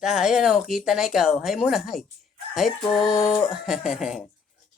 Ayan o, kita na ikaw. Hi muna, hi. Hi po.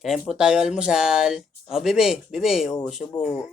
Kain po tayo almusal. O, bebe, bebe. O, subo.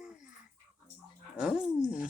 Mm.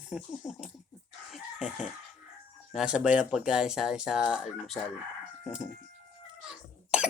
Nasabay na pagkain sa akin sa almusal.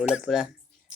Ulap po na.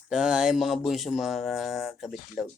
Ito na yung mga bunso, mga kabitlaw.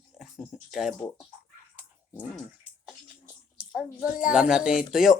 Kaya po. Alam natin ituyo.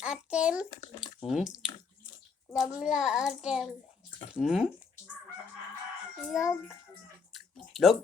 Atem. Damla atem. Log. Dog?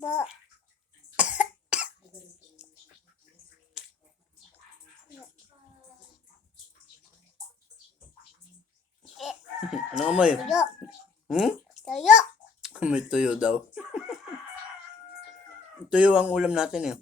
Ba. Ano amoy? Tuyo. Hmm? Tuyo. May tuyo daw. Tuyo ang ulam natin eh.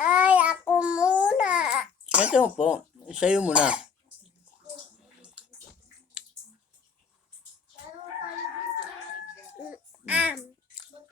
Ay, ako muna. Ito po. Sa'yo muna.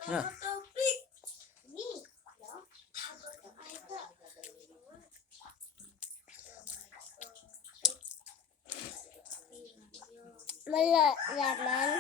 Na. Wala laman.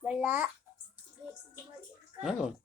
Wala. Ano?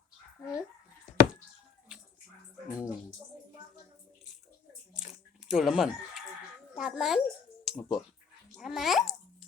Ito, laman. Laman? Opo. Laman?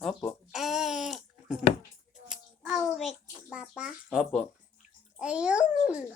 Opo. Awit, Papa. Opo. Ayun.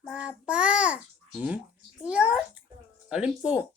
Papa. Yun. Alin po?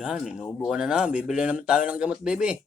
Yan, inuubo ka na naman. Bibili naman tayo ng gamot, baby.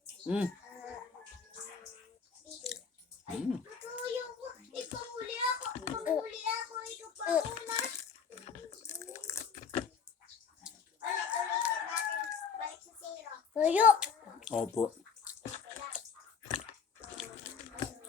Tuyo. Opo.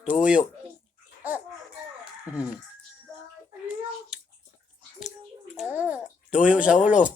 Tuyo. Tuyo sa ulo.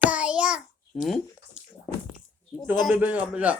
Kaya. Ito ka, bebe, sa kabila.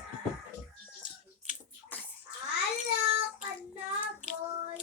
Hello, kanaboy.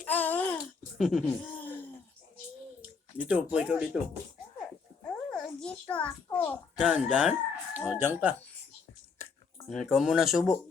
Dito, po ikaw dito. Dito ako. Diyan, diyan? O, diyan ka. Ikaw muna subo.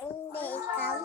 Hindi, ikaw.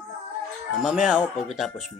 Mamaya ako, pagkatapos mo.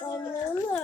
Muna.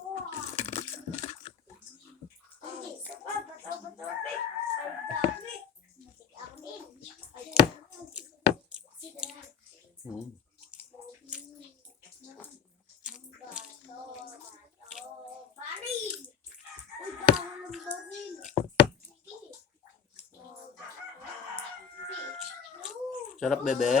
Sarap, bebe.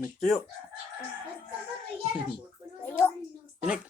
May tuyo. Tuyo. Inik.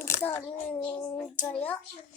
Ito, tuyo.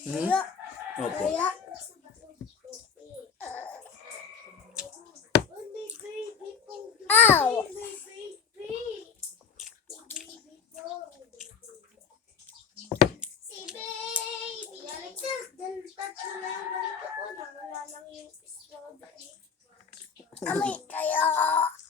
Opo. Tuyo. Ow! Si baby! Tatlo na yung balik ko. Nawala lang yung strawberry. Amoy kayo!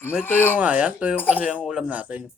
May tuyo nga yan. Tuyo kasi ang ulam natin.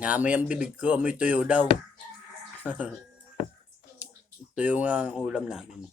Amoy ang bibig ko. Amoy tuyo daw. Tuyo nga ang ulam namin.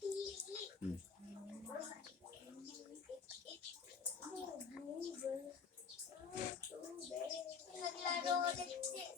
Naglaro ulit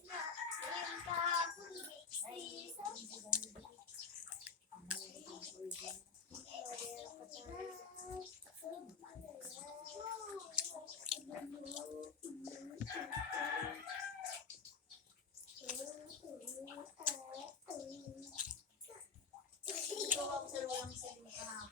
na yung kahapon.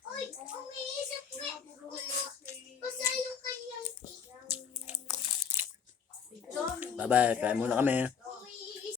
Uy, umiiyak Bye-bye. Kain muna kami.